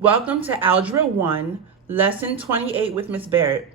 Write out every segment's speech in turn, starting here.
Welcome to Algebra 1, Lesson 28 with Ms. Barrett.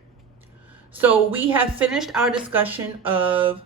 So we have finished our discussion of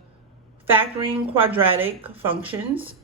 factoring quadratic functions.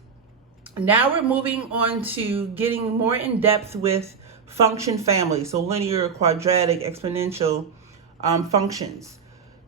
Now we're moving on to getting more in depth with function families, so linear, quadratic, exponential functions.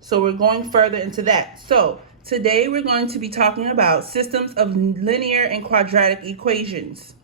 So we're going further into that. So today we're going to be talking about systems of linear and quadratic equations,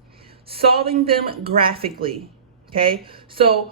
solving them graphically. Okay, so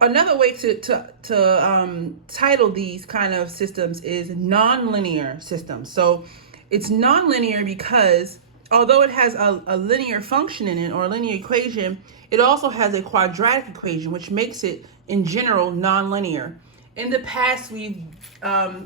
another way to title these kind of systems is nonlinear systems. So it's nonlinear because although it has a linear function in it or a linear equation, it also has a quadratic equation, which makes it in general nonlinear. In the past, we've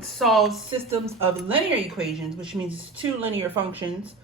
solved systems of linear equations, which means it's two linear functions.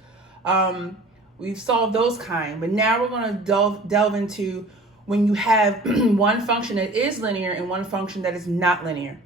We've solved those kind, but now we're going to delve into when you have one function that is linear and one function that is not linear.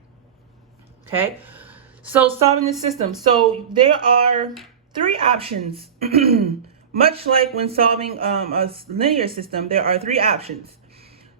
Okay, so solving the system. So there are three options. Much like when solving a linear system, there are three options.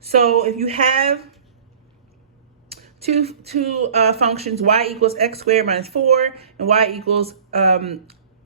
So if you have two functions, y equals x squared minus 4 and y equals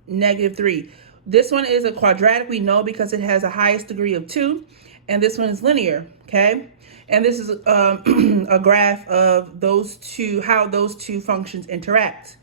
negative 3. This one is a quadratic, we know, because it has a highest degree of 2. And this one is linear, okay? And this is a graph of those two, how those two functions interact,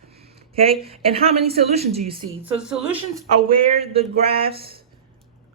okay? And how many solutions do you see? So the solutions are where the graphs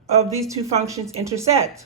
of these two functions intersect.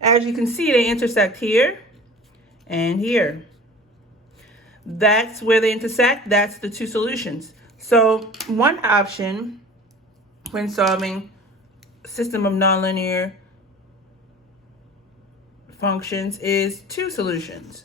As you can see, they intersect here and here. That's where they intersect. That's the two solutions. So one option when solving system of nonlinear functions is two solutions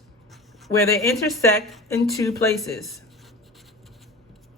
where they intersect in two places.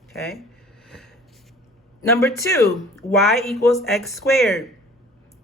Okay. Number 2, y equals x squared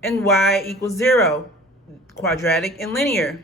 and y equals 0, quadratic and linear.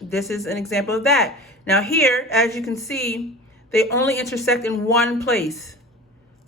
This is an example of that. Now here, as you can see, they only intersect in one place.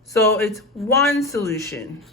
So it's one solution.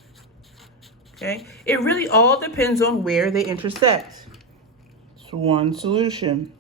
Okay, it really all depends on where they intersect. It's one solution.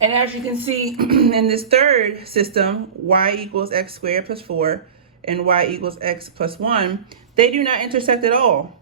And as you can see in this third system, y equals x squared plus 4 and y equals x plus 1, they do not intersect at all.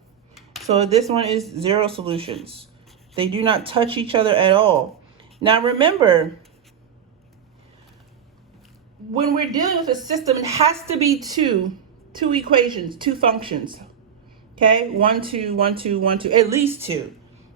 So this one is 0 solutions. They do not touch each other at all. Now remember, when we're dealing with a system, it has to be two equations, two functions. Okay, 1, 2, 1, 2, 1, 2, at least 2.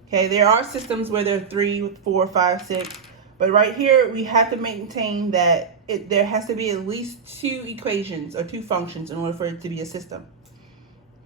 Okay, there are systems where there are 3, 4, 5, 6, but right here we have to maintain that there has to be at least 2 equations or 2 functions in order for it to be a system.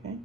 Okay,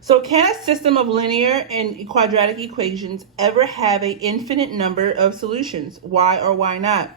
so can a system of linear and quadratic equations ever have an infinite number of solutions? Why or why not?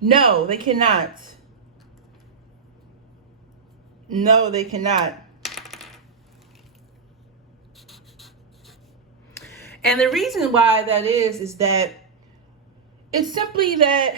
No, they cannot. No, they cannot. And the reason why that is that it's simply that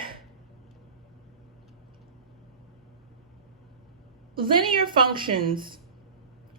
linear functions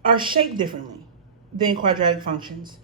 are shaped differently than quadratic functions.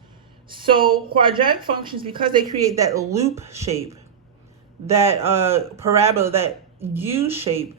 So quadratic functions, because they create that loop shape, that parabola, that U shape,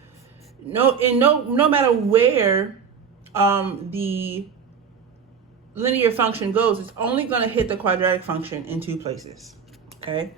no matter where the linear function goes, it's only going to hit the quadratic function in 2 places. Okay,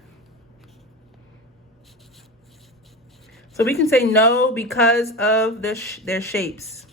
so we can say no because of their shapes.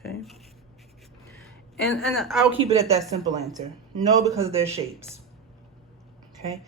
Okay, and I'll keep it at that simple answer. No, because of their shapes. Okay,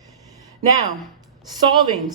now solving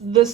the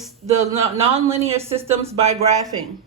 nonlinear systems by graphing.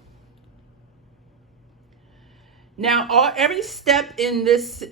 Now, every step in this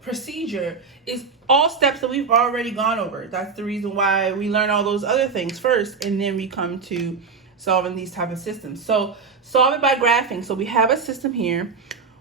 procedure is all steps that we've already gone over. That's the reason why we learn all those other things first, and then we come to solving these type of systems. So solve it by graphing. So we have a system here,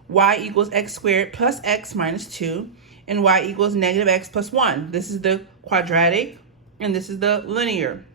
y equals x squared plus x minus 2, and y equals negative x plus 1. This is the quadratic, and this is the linear.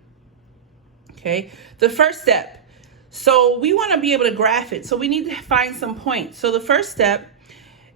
Okay, the first step, So we want to be able to graph it. So we need to find some points. So the first step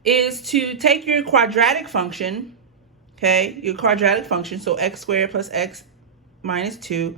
is to take your quadratic function, okay, your quadratic function, so x squared plus x minus 2,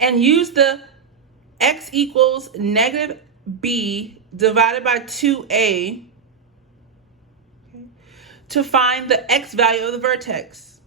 and use the x equals negative b divided by 2a, okay, to find the x value of the vertex,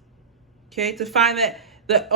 okay, to find that the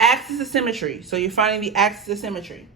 axis of symmetry. So you're finding the axis of symmetry.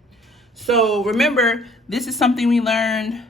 So remember, this is something we learned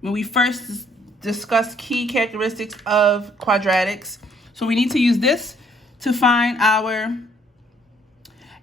when we first discussed key characteristics of quadratics. So we need to use this to find our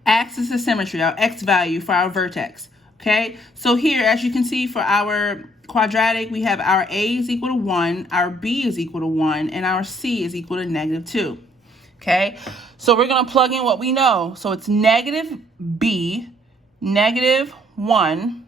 axis of symmetry, our x value for our vertex. Okay, so here, as you can see, for our quadratic, we have our a is equal to 1, our b is equal to 1, and our c is equal to negative 2. Okay, so we're going to plug in what we know. So it's negative b, negative 1,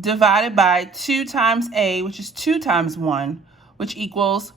divided by 2 times a, which is 2 times 1, which equals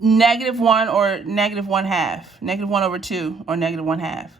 negative 1 or negative 1/2, negative 1 over 2 or negative 1/2.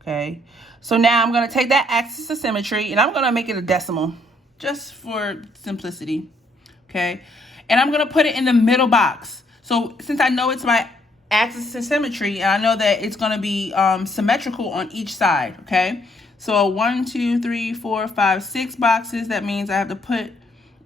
Okay, so now I'm going to take that axis of symmetry and I'm going to make it a decimal just for simplicity. Okay, and I'm going to put it in the middle box. So since I know it's my axis of symmetry and I know that it's going to be symmetrical on each side. Okay, so 1, 2, 3, 4, 5, 6 boxes. That means I have to put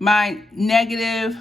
my negative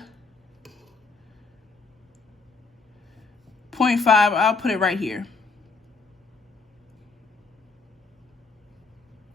0.5. I'll put it right here.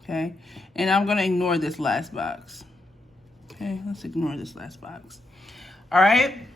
Okay, and I'm going to ignore this last box. Okay, let's ignore this last box. All right,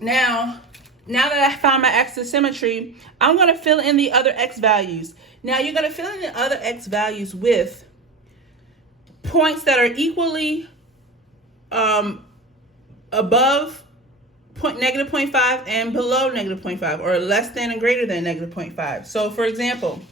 now that I found my axis of symmetry, I'm going to fill in the other x values. Now you're going to fill in the other x values with points that are equally above negative 0.5 and below negative 0.5, or less than and greater than negative 0.5. So for example,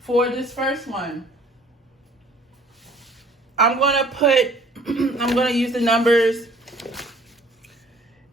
for this first one, I'm going to use the numbers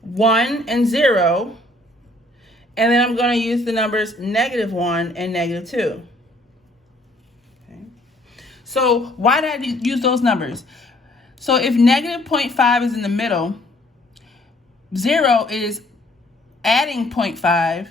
1 and 0, and then I'm going to use the numbers negative 1 and negative 2. Okay. So why did I use those numbers? So if negative 0.5 is in the middle, 0 is adding 0.5,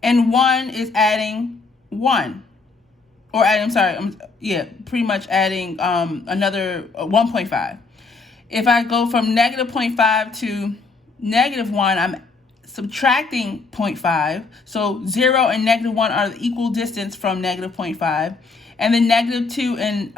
and 1 is adding 1. Or pretty much adding another 1.5. If I go from negative 0.5 to negative 1, I'm subtracting 0.5. So 0 and negative 1 are the equal distance from negative 0.5. And then negative 2 and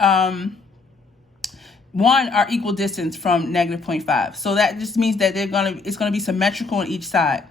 1 are equal distance from negative 0.5. So that just means that it's gonna be symmetrical on each side.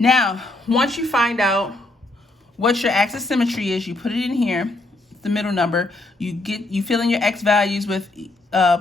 Now, once you find out what your axis of symmetry is, you put it in here, the middle number. You fill in your x values with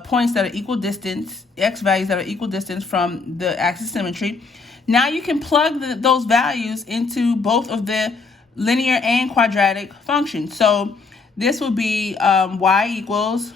points that are equal distance, x values that are equal distance from the axis of symmetry. Now you can plug those values into both of the linear and quadratic functions. So this will be y equals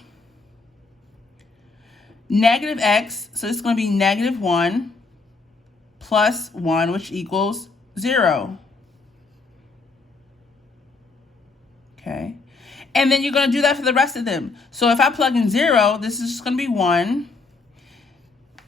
negative x, so it's going to be negative 1 plus 1, which equals 0. Okay, and then you're going to do that for the rest of them. So if I plug in 0, this is just going to be 1.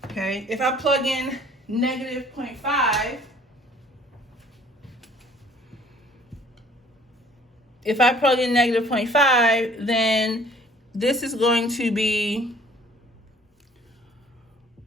Okay, if I plug in negative 0.5, then this is going to be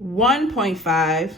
1.5.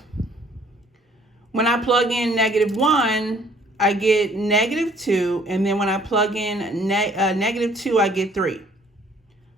When I plug in negative 1, I get negative 2, and then when I plug in negative 2, I get 3.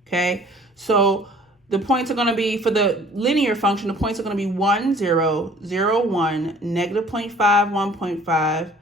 Okay, so the points are going to be, for the linear function, the points are going to be 1, 0, 0, 1, negative 0.5, 1.5,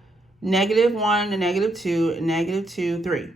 negative 1, and negative 2, negative 2, 3.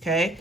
Okay,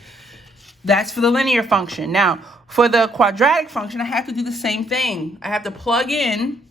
that's for the linear function. Now, for the quadratic function, I have to do the same thing. I have to plug in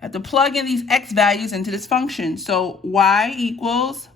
these x values into this function. So y equals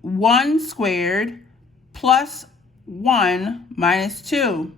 1 squared plus 1 minus 2.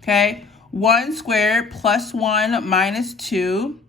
Okay, 1 squared plus 1 minus 2.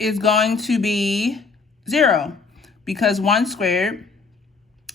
is going to be 0 because 1 squared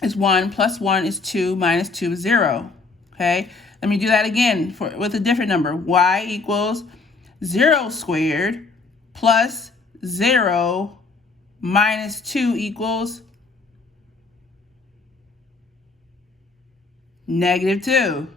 is 1 plus 1 is 2 minus 2 is 0. Okay, let me do that again with a different number. Y equals 0 squared plus 0 minus 2 equals -2.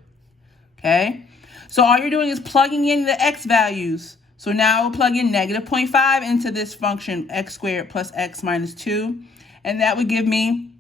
Okay, so all you're doing is plugging in the x values. So now we'll plug in -0.5 into this function, x squared plus x minus 2, and that would give me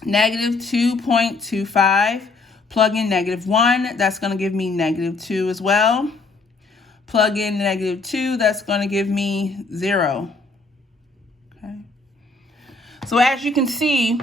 -2.25. Plug in -1, that's going to give me -2 as well. Plug in -2, that's going to give me 0. Okay. So as you can see,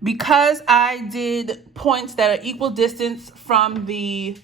because I did points that are equal distance from the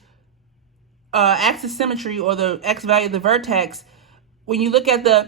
axis symmetry or the x value of the vertex, when you look at the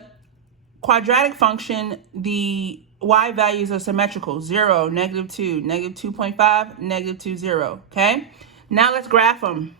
quadratic function, the y values are symmetrical. 0, -2, -2.5, -2, 0. Okay? Now let's graph them.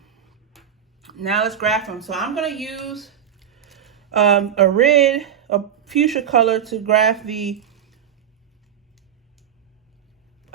So I'm going to use a fuchsia color to graph the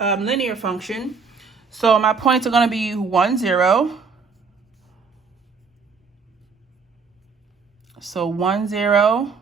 linear function. So my points are going to be 1, 0. So 1, 0,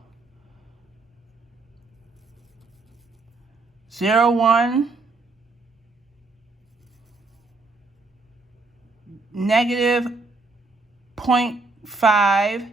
0, 1, -0.5,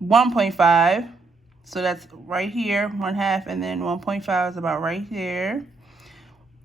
1.5. So that's right here, 1/2, and then 1.5 is about right there.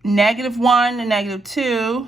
-1 and -2.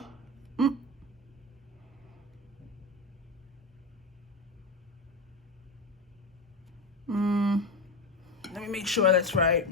Let me make sure that's right.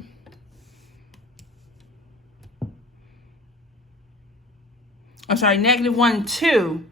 I'm sorry, -1, 2.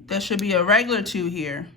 There should be a regular 2 here.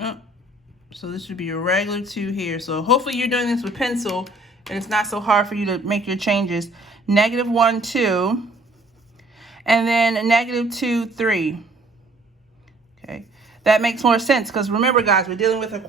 Oh, so this should be a regular 2 here. So hopefully you're doing this with pencil and it's not so hard for you to make your changes. -1, 2. And then -2, 3. Okay. That makes more sense because remember, guys, we're dealing with a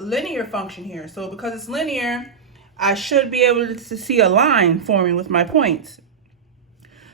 linear function here. So because it's linear, I should be able to see a line forming with my points.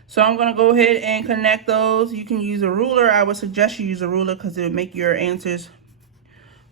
So I'm going to go ahead and connect those. You can use a ruler. I would suggest you use a ruler because it would make your answers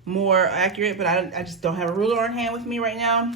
more accurate, but I just don't have a ruler on hand with me right now.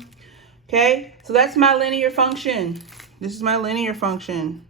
Okay, so that's my linear function. This is my linear function.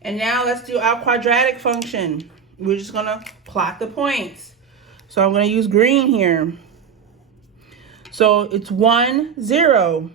And now let's do our quadratic function. We're just going to plot the points. So I'm going to use green here. So it's 1, 0.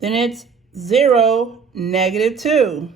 Then it's 0, -2.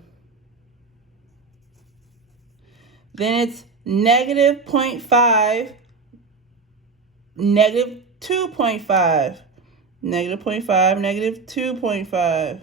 Then it's -0.5, -2.5. -0.5, -2.5.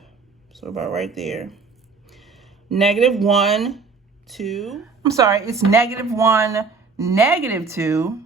So about right there. -1, 2. I'm sorry, it's -1, -2.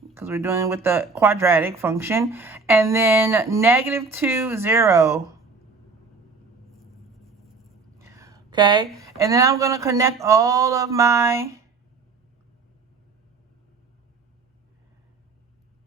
Because we're doing it with the quadratic function. And then -2, 0. Okay, and then I'm going to connect all of my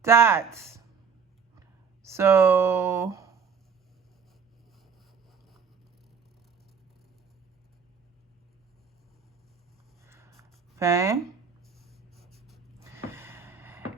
dots. So okay.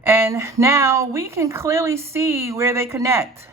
And now we can clearly see where they connect.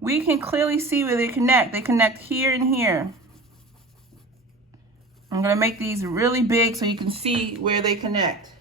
We can clearly see where they connect. They connect here and here. I'm going to make these really big so you can see where they connect.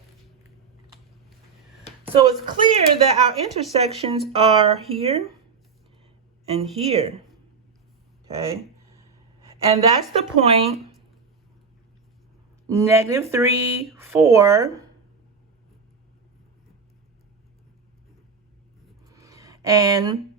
So it's clear that our intersections are here and here. Okay? And that's the point -3, 4. And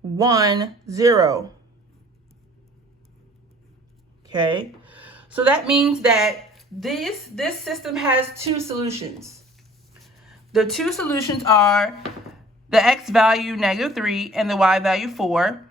1, 0. Okay, so that means that this system has two solutions. The two solutions are the x value -3 and the y value 4.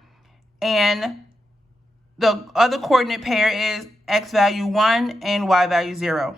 and the other coordinate pair is x value 1 and y value 0.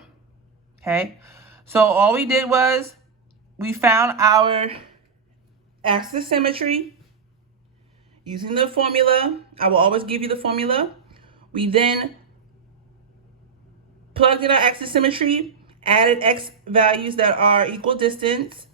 Okay, so all we did was we found our axis of symmetry using the formula. I will always give you the formula. We then plugged in our axis of symmetry, added x values that are equal distance,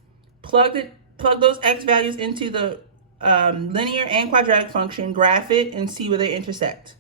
plug those x values into the linear and quadratic function, graph it, and see where they intersect.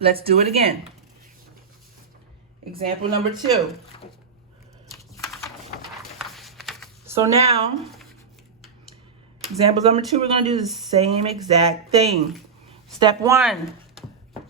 Let's do it again. Example number 2. So now, example number 2, we're going to do the same exact thing. Step 1,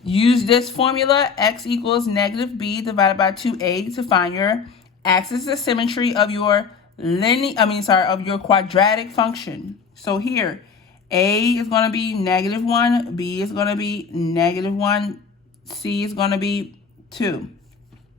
use this formula, x equals negative b divided by 2a, to find your axis of symmetry of your of your quadratic function. So here, a is going to be negative 1, b is going to be negative 1, c is going to be 2.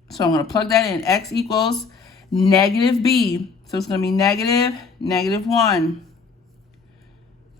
So I'm going to plug that in. X equals negative b. So it's going to be negative 1.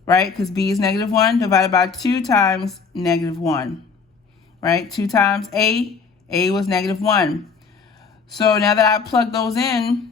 Right? Because b is negative 1 divided by 2 times negative 1. Right? 2 times a was negative 1. So now that I plug those in,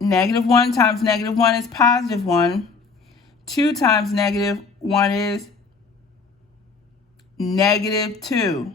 negative 1 times negative 1 is positive 1. 2 times negative 1 is negative 2.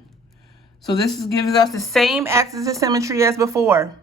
So this gives us the same axis of symmetry as before.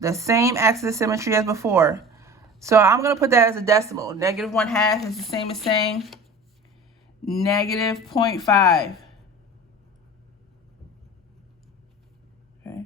The same axis of symmetry as before. So I'm going to put that as a decimal. Negative 1/2 is the same as saying negative 0.5. Okay.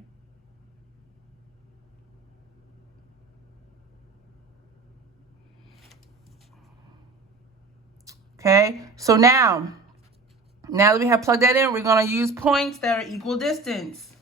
Okay, so now that we have plugged that in, we're going to use points that are equal distance.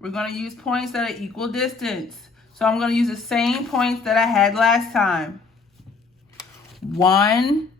We're going to use points that are equal distance. So I'm going to use the same points that I had last time. 1,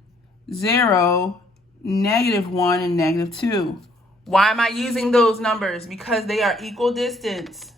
0, negative 1, and negative 2. Why am I using those numbers? Because they are equal distance.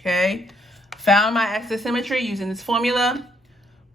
Okay, found my axis of symmetry using this formula.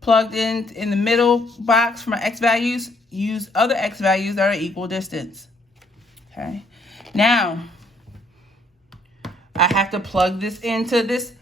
Plugged in the middle box for my x values, use other x values that are equal distance. Okay, now I have to plug this into this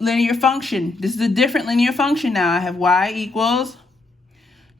linear function. This is a different linear function now. I have y equals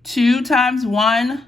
2 times 1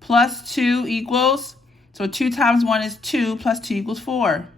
plus 2 equals, so 2 times 1 is 2 plus 2 equals 4.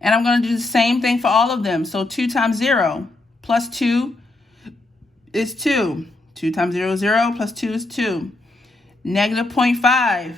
And I'm going to do the same thing for all of them. So 2 times 0 plus 2 is 2. 2 times 0 is 0 plus 2 is 2. Negative 0.5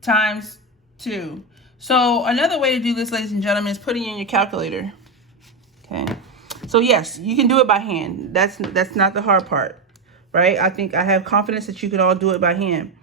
times 2. So another way to do this, ladies and gentlemen, is putting in your calculator. Okay. So yes, you can do it by hand. That's not the hard part, right? I have confidence that you can all do it by hand.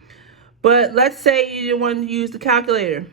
But let's say you didn't want to use the calculator.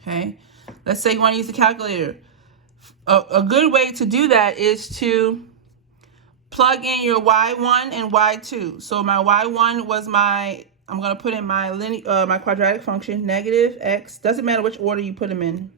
Okay. Let's say you want to use the calculator. A good way to do that is to plug in your y1 and y2. So my y1 was I'm going to put in my my quadratic function, negative x, doesn't matter which order you put them in,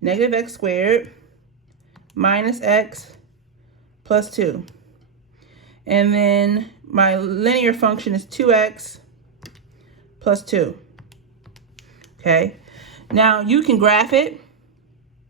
negative x squared minus x plus 2. And then my linear function is 2x plus 2. Okay. Now you can graph it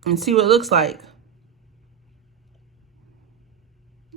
and see what it looks like.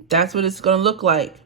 That's what it's going to look like.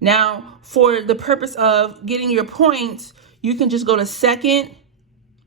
Now, for the purpose of getting your points, you can just go to second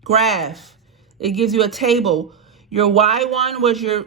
graph. It gives you a table. Your y1 was your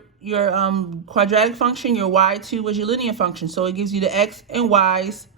quadratic function. Your y2 was your linear function. So it gives you the x and y's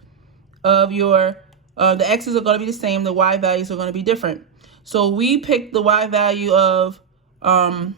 of your, the x's are going to be the same. The y values are going to be different. So we picked the y value of, the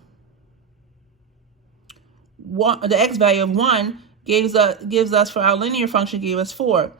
x value of 1 gives us for our linear function, gave us 4.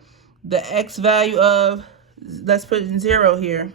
The x value of, let's put it in 0 here,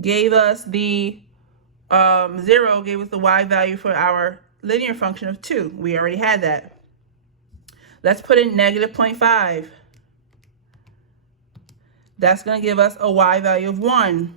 gave us the 0, gave us the y value for our linear function of 2. We already had that. Let's put in negative 0.5. That's going to give us a y value of 1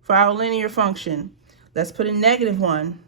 for our linear function. Let's put in negative 1.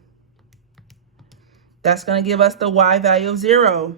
That's going to give us the y value of 0.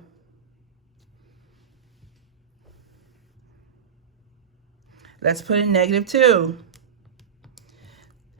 Let's put in -2.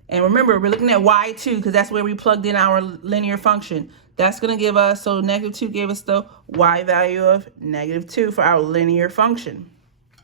And remember, we're looking at y2 because that's where we plugged in our linear function. That's going to give us, so -2 gave us the y value of -2 for our linear function.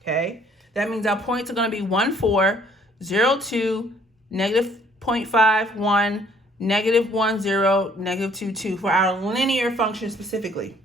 Okay? That means our points are going to be 1, 4, 0, 2, -0.5, 1, -1, 0, -2, 2 for our linear function specifically.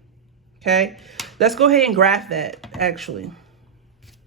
Okay? Let's go ahead and graph that, actually.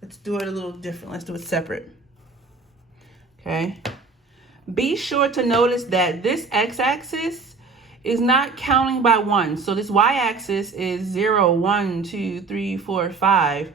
Let's do it a little different. Let's do it separate. Okay? Be sure to notice that this x-axis is not counting by 1. So this y-axis is 0, 1, 2, 3, 4, 5.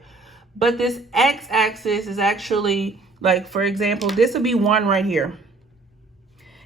But this x-axis is actually, like, for example, this would be 1 right here.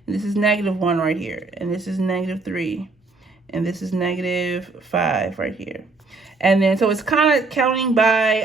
And this is -1 right here. And this is -3. And this is -5 right here. And then, so it's kind of counting by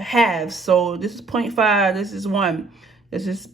halves. So this is 0.5, this is 1. This is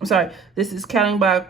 I'm sorry, this is counting by,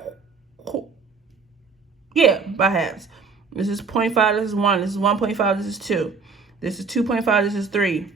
by halves. This is 0.5, this is 1, this is 1.5, this is 2. This is 2.5, this is 3.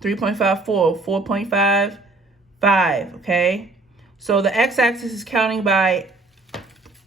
3.5, 4, 4.5, 5, okay? So the x-axis is counting by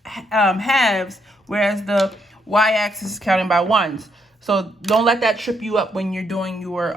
halves, whereas the y-axis is counting by ones. So don't let that trip you up when you're doing your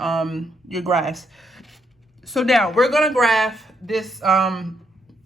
graphs. So now we're gonna graph this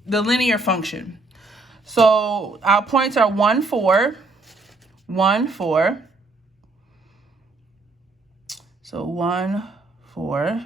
the linear function. So our points are 1, 4, 1, 4. So 1, 4,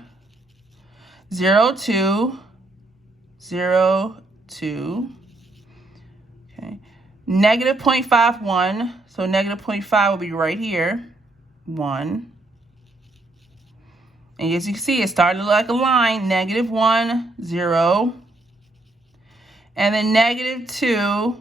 0, 2, 0, 2. Okay. -0.5, 1. So -0.5 will be right here. 1. And as you can see, it started like a line. -1, 0. And then -2,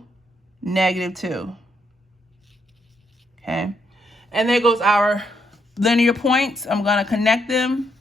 -2. Okay. And there goes our linear points. I'm going to connect them.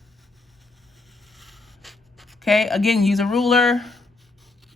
Okay. Again, use a ruler.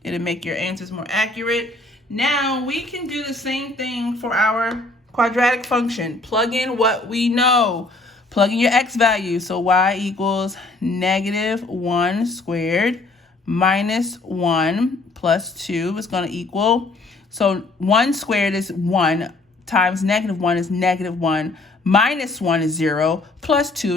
It'll make your answers more accurate. Now we can do the same thing for our quadratic function. Plug in what we know. Plug in your x value. So y equals -1 squared minus 1 plus 2 is going to equal. So 1 squared is 1 times -1 is -1 minus 1 is 0 plus 2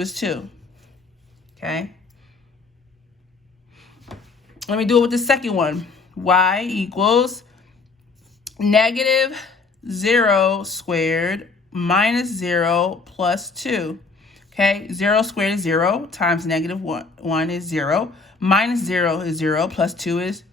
is 2. Okay. Let me do it with the second one. Y equals -0 squared minus 0 plus 2. Okay, 0 squared is 0 times -1 is 0. Minus 0 is 0 plus 2 is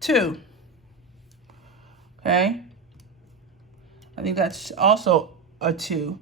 2. Okay, I think that's also a 2.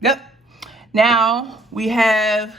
Yep. Now we have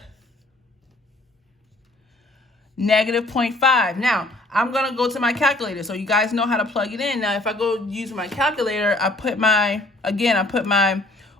-0.5. Now I'm gonna go to my calculator so you guys know how to plug it in. Now if I go use my calculator, I put my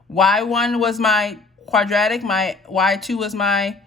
y1 was my quadratic, my y2 was my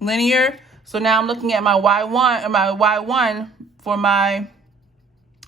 linear. So now I'm looking at my y1 for my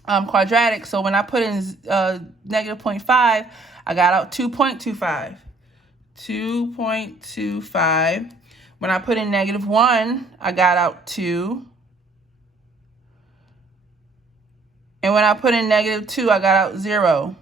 quadratic. So when I put in -0.5, I got out 2.25. 2.25. When I put in -1, I got out 2. And when I put in -2, I got out 0.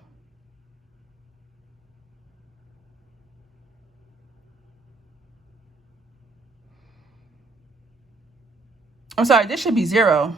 I'm sorry, this should be 0.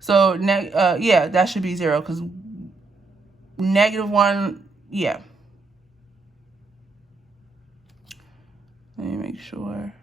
So, yeah, that should be 0 because -1, yeah. Let me make sure.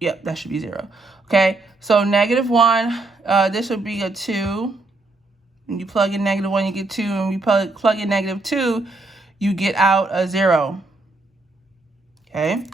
Yep, that should be 0. Okay, so -1, this would be a 2. When you plug in -1, you get 2. And when you plug in -2, you get out a 0. Okay,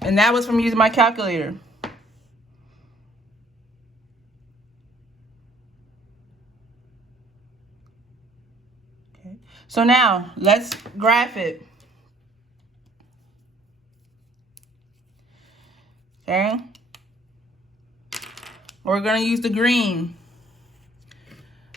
and that was from using my calculator. So now let's graph it. Okay. We're going to use the green.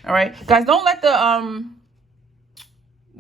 All right. Guys, don't let the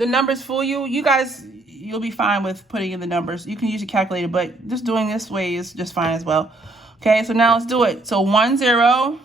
numbers fool you. You guys, you'll be fine with putting in the numbers. You can use a calculator, but just doing this way is just fine as well. Okay, so now let's do it. So 1, 0.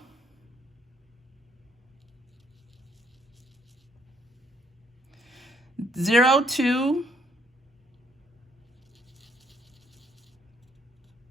Zero, 2,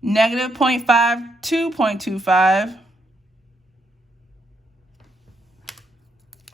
negative 0.5, 2.25.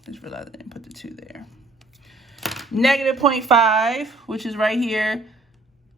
Just realized I didn't put the 2 there. Negative 0.5, which is right here,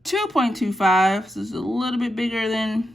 2.25. So it's a little bit bigger than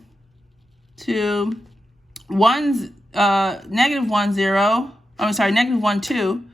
2. Negative 1, 0. I'm sorry, negative 1, 2.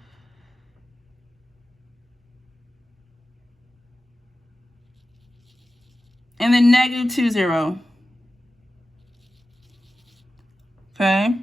And then negative 2, 0. Okay.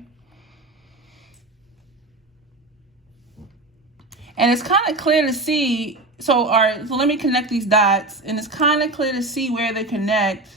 And it's kind of clear to see. So, all right, so let me connect these dots. And it's kind of clear to see where they connect.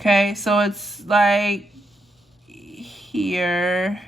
Okay, so it's like here.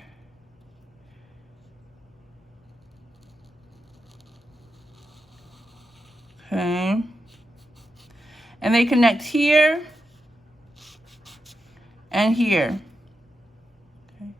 Okay. And they connect here and here. Okay.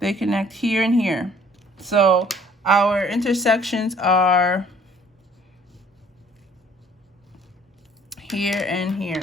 They connect here and here. So our intersections are here and here.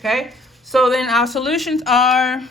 Okay, so then our solutions are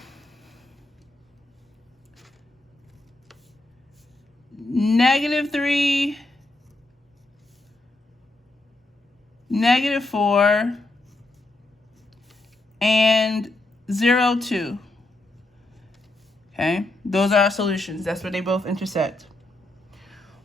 -3, -4, and 0, 2. Okay, those are our solutions. That's where they both intersect.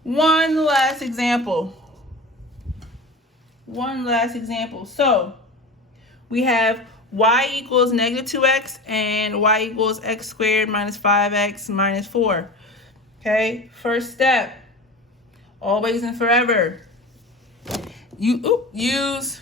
One last example. So we have y equals -2x and y equals x squared minus 5x minus 4. Okay, first step, always and forever. You use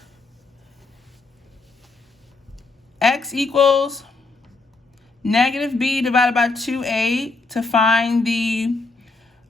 x equals -b divided by 2a to find the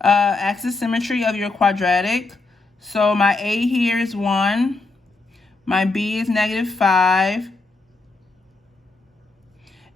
axis symmetry of your quadratic. So my a here is 1, my b is -5,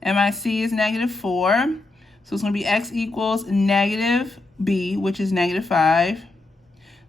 and my c is -4. So it's going to be x equals -b, which is -5,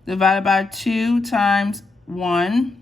divided by 2 times 1.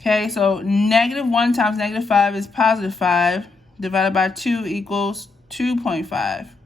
Okay, so -1 times -5 is +5, divided by 2 equals 2.5.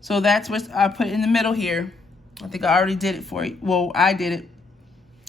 So that's what I put in the middle here. I think I already did it for you. Well, I did it.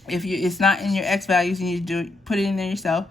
If it's not in your x values, you need to put it in there yourself.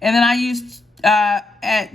And then I used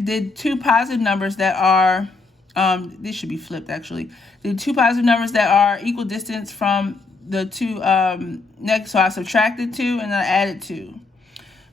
did 2 positive numbers that are these should be flipped actually. The 2 positive numbers that are equal distance from the 2 next. So I subtracted 2 and then I added 2.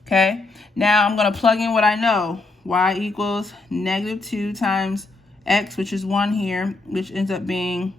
Okay. Now I'm going to plug in what I know. Y equals -2 times x, which is 1 here, which ends up being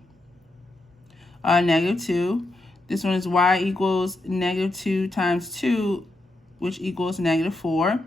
-2. This one is y equals -2 times 2, which equals -4.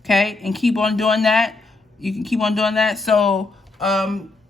Okay, and keep on doing that. You can keep on doing that. So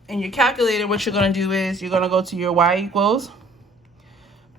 in your calculator, what you're going to do is you're going to go to your y equals,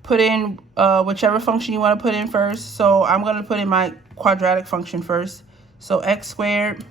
put in whichever function you want to put in first. So I'm going to put in my quadratic function first. So x squared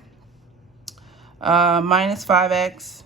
minus 5x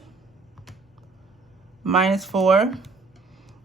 minus 4.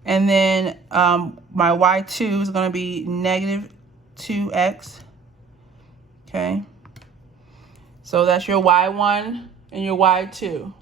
And then my y2 is going to be -2x. Okay. So that's your y1 and your y2.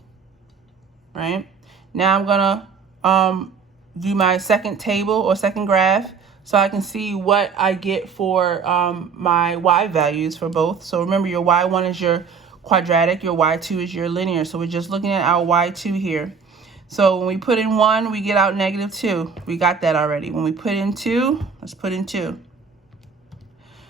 Right? Now I'm going to do my second table or second graph so I can see what I get for my y values for both. So remember, your y1 is your quadratic, your y2 is your linear. So we're just looking at our y2 here. So when we put in 1, we get out -2. We got that already. When we put in 2, let's put in 2.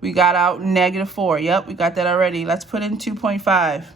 We got out -4. Yep, we got that already. Let's put in 2.5.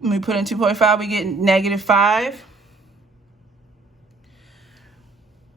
When we put in 2.5, we get -5.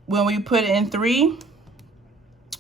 When we put in 3,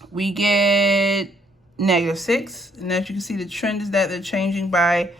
we get -6. And as you can see, the trend is that they're changing by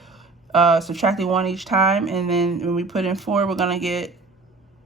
subtracting 1 each time. And then when we put in 4, we're going to get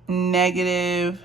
-8.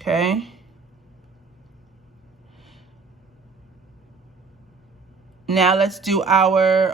Okay. Now let's do our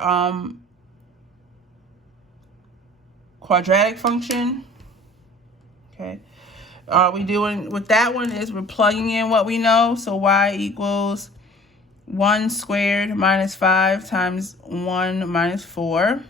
quadratic function. Okay. We doing with that one is we're plugging in what we know. So y equals 1 squared minus 5 times 1 minus 4.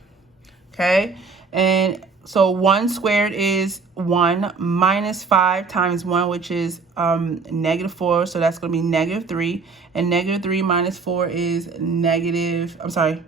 Okay. And so 1 squared is 1 minus 5 times 1, which is -4. So that's going to be -3. And -3 minus 4 is -5.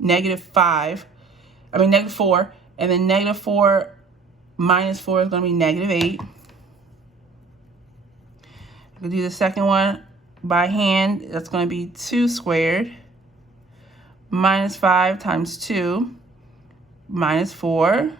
-4. And then -4 minus 4 is going to be -8. We'll do the second one by hand. That's going to be 2 squared minus 5 times 2 minus 4.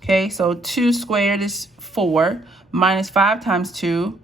Okay, so 2 squared is 4 minus 5 times 2,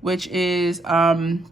which is -10.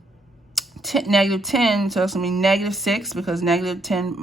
So that's going to be -6 because -10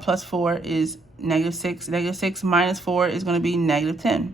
plus 4 is -6. -6 minus 4 is going to be -10.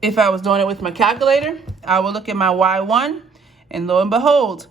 If I was doing it with my calculator, I would look at my y1, and lo and behold,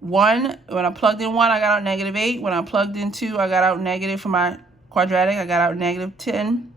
1, when I plugged in 1, I got out -8. When I plugged in 2, I got out negative for my quadratic. I got out -10.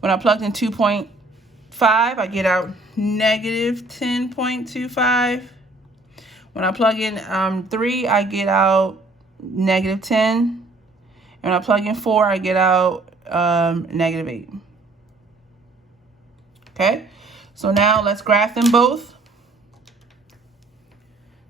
When I plugged in 2.5, I get out -10.25. When I plug in 3, I get out -10. And when I plug in 4, I get out -8. Okay, so now let's graph them both.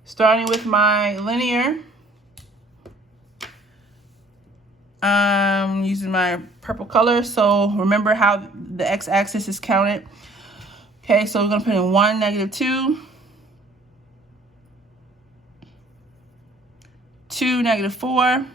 Starting with my linear, using my purple color. So remember how the x-axis is counted. Okay, so we're going to put in 1, -2, 2, -4.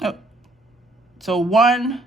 Oh, so 1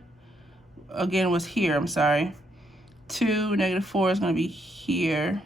again was here. I'm sorry. 2, -4 is going to be here.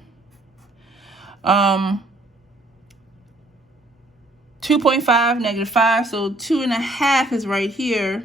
2.5, -5, so 2.5 is right here.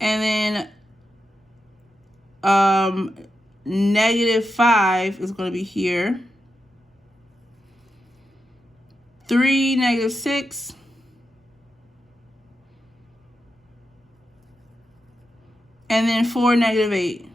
And then -5 is going to be here. 3, -6. And then 4, -8.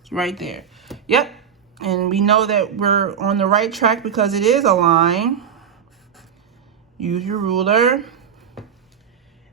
It's right there. Yep. And we know that we're on the right track because it is a line. Use your ruler.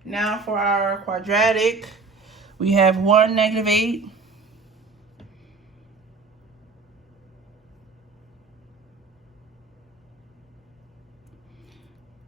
Now for our quadratic, we have 1, -8.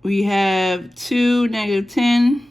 We have 2, -10.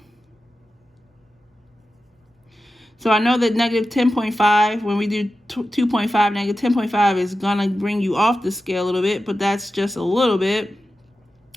So I know that -10.5, when we do 2.5, -10.5 is going to bring you off the scale a little bit, but that's just a little bit.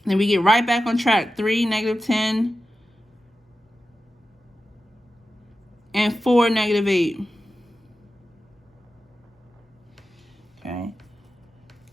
Then we get right back on track. 3, -10. And 4, -8. Okay.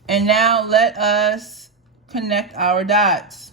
And now let us connect our dots.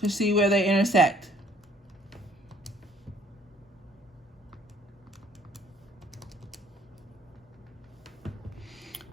To see where they intersect.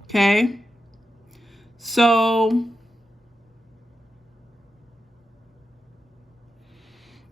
Okay, so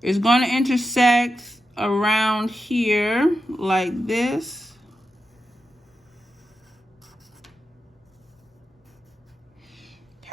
it's going to intersect around here like this.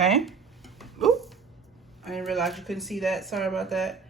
Okay. Ooh. I didn't realize you couldn't see that. Sorry about that.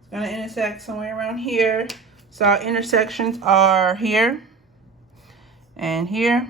It's going to intersect somewhere around here. So our intersections are here and here.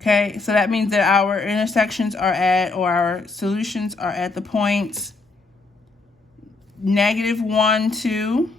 Okay, so that means that our intersections are at, or our solutions are at the points -1, 2,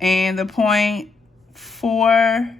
and the point 4,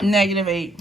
-8.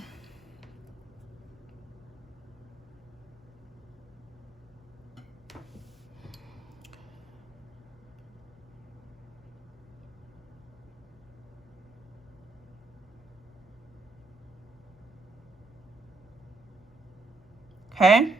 Okay,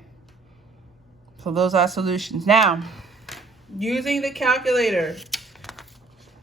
so those are solutions. Now, using the calculator,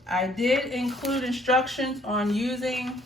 I did include instructions on using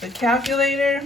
the calculator.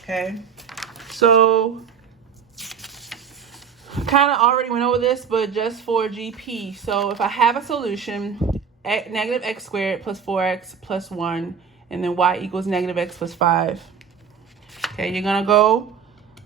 Okay, so I kind of already went over this, but just for GP. So if I have a solution, negative x squared plus 4x plus 1, and then y equals negative x plus 5. Okay, you're going to go,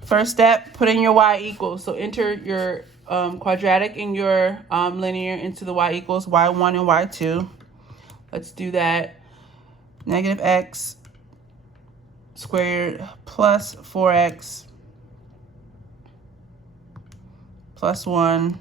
first step, put in your y equals. So enter your quadratic and your linear into the y equals, y1 and y2. Let's do that. Negative x squared plus 4x plus 1.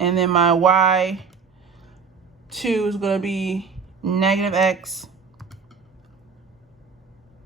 And then my y2 is going to be negative x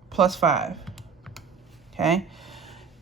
plus 5. Okay.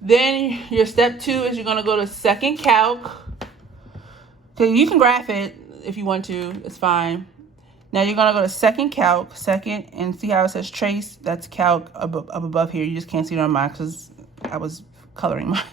Then your step 2 is you're going to go to second calc. Okay, you can graph it if you want to. It's fine. Now you're going to go to second calc, second, and see how it says trace. That's calc up above here. You just can't see it on mine because I was coloring mine.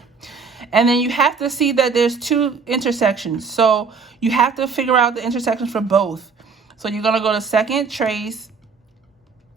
And then you have to see that there's 2 intersections. So you have to figure out the intersections for both. So you're going to go to second trace,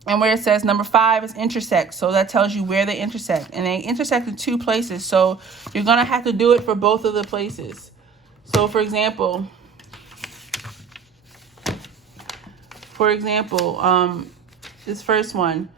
and where it says number 5 is intersect. So that tells you where they intersect. And they intersect in 2 places. So you're going to have to do it for both of the places. So for example, this first one,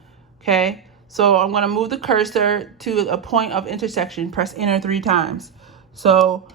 okay? So I'm going to move the cursor to a point of intersection. Press enter 3 times. So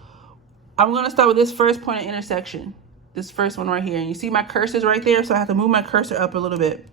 I'm going to start with this first point of intersection. This first one right here. And you see my cursor is right there, so I have to move my cursor up a little bit.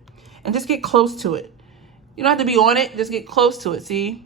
And just get close to it. You don't have to be on it, just get close to it, see?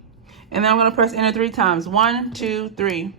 And then I'm going to press enter 3 times. 1, 2, 3.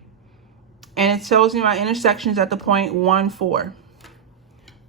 And it shows me my intersections at the point 1, 4.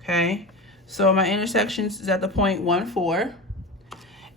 Okay? So my intersections is at the point 1, 4.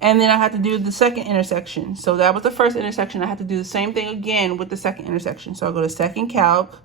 And then I have to do the second intersection. So that was the first intersection. I have to do the same thing again with the second intersection. So I'll go to second calc.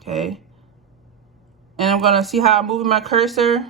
Okay. And I'm going to see how I'm moving my cursor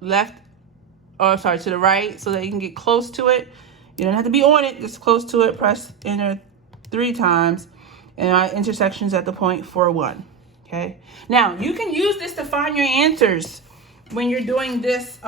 to the right so that you can get close to it. You don't have to be on it, just close to it. Press enter 3 times. And my intersection's at the point 4, 1. Okay. Now, you can use this to find your answers when you're doing this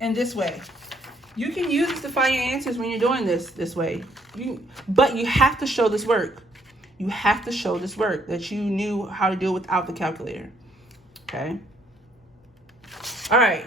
in this way. You can use this to find your answers when you're doing this way. But you have to show this work. You have to show this work that you knew how to do it without the calculator. Okay. All right.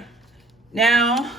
Now,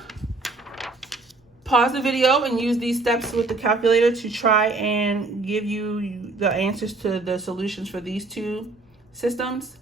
pause the video and use these steps with the calculator to try and give you the answers to the solutions for these 2 systems.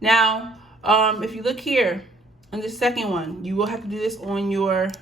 Now, if you look here on the second one, you will have to do this on your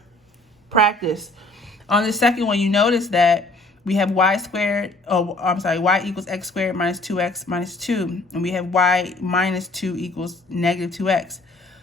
practice. On the second one, you notice that we have y equals x squared minus 2x minus 2. And we have y minus 2 equals negative 2x.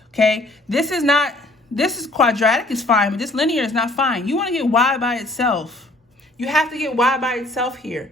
Okay, this is quadratic is fine, but this linear is not fine. You want to get y by itself. You have to get y by itself here.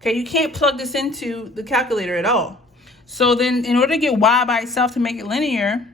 Okay, you can't plug this into the calculator at all. So then in order to get y by itself to make it linear,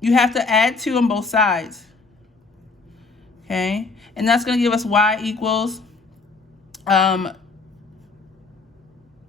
you have to add 2 on both sides. Okay, and that's going to give us y equals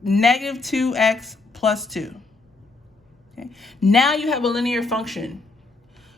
negative 2x plus 2. Okay. Now you have a linear function.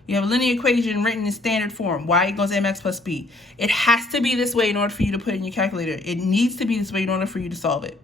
You have a linear equation written in standard form. Y equals mx plus b. It has to be this way in order for you to put it in your calculator. It needs to be this way in order for you to solve it.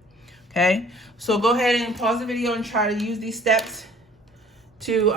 Okay, so go ahead and pause the video and try to use these steps to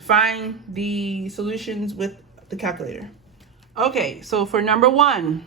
find the solutions with the calculator. Okay, so for number 1,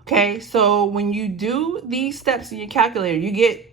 okay, so when you do these steps in your calculator, you get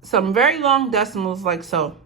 some very long decimals like so.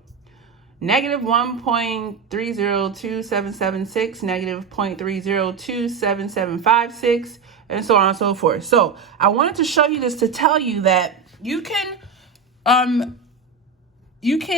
Negative 1.302776, negative 0.302776, and so on and so forth. So I wanted to show you this to tell you that you can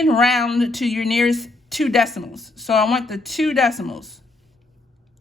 round to your nearest 2 decimals. So I want the 2 decimals.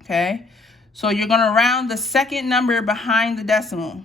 Okay, so you're going to round the second number behind the decimal.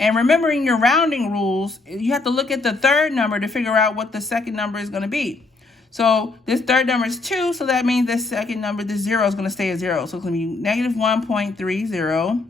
And remembering your rounding rules, you have to look at the third number to figure out what the second number is going to be. So this third number is 2, so that means this second number, this 0, is going to stay at 0. So it's going to be negative 1.30.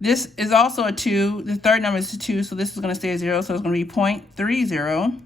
This is also a 2. The third number is 2, so this is going to stay at 0. So it's going to be 0.30.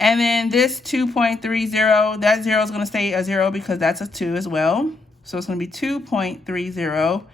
And then this 2.30, that 0 is going to stay at 0 because that's a 2 as well. So it's going to be 2.30.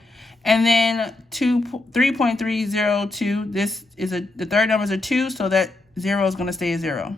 And then 3.302, this is the third number is a 2, so that 0 is going to stay at 0.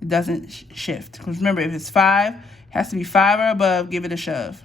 It doesn't shift. Because remember, if it's 5, it has to be 5 or above, give it a shove.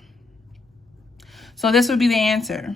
So this would be the answer.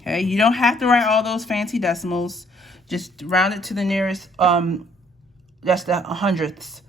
Okay, you don't have to write all those fancy decimals. Just round it to the nearest, that's the hundredths.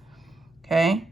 Okay.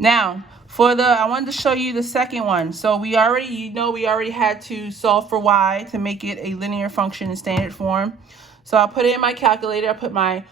Now, I wanted to show you the second one. So we already had to solve for y to make it a linear function in standard form. So I'll put it in my calculator. I put my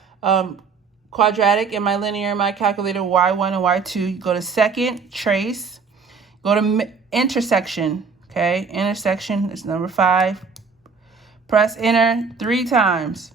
quadratic and my linear in my calculator, y1 and y2. You go to second, trace, go to intersection. Okay, intersection is number 5. Press enter 3 times.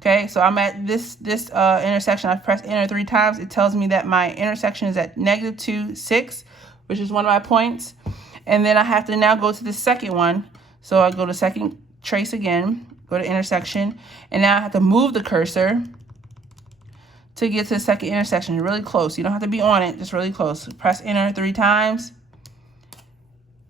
Okay, so I'm at this intersection. I've pressed enter 3 times. It tells me that my intersection is at negative 2, 6, which is one of my points. And then I have to now go to the second one. So I go to second, trace again, go to intersection. And now I have to move the cursor to get to the second intersection. Really close. You don't have to be on it, just really close. Press enter 3 times.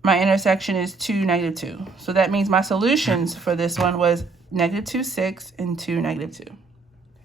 My intersection is 2, negative 2. So that means my solutions for this one was negative 2, 6, and 2, negative 2.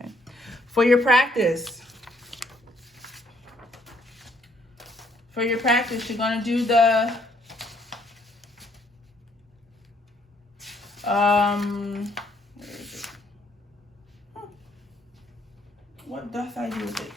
Okay. For your practice, you're going to do the where is it? What does I do with it?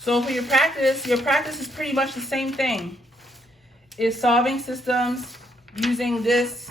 So for your practice is pretty much the same thing. It's solving systems using this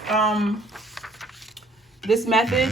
this method,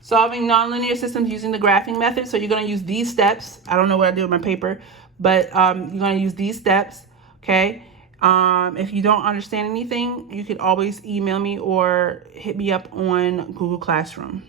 solving nonlinear systems using the graphing method. So you're going to use these steps. I don't know what I do with my paper, but you're going to use these steps, okay? If you don't understand anything, you can always email me or hit me up on Google Classroom,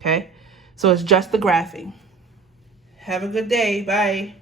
okay? So it's just the graphing. Have a good day. Bye.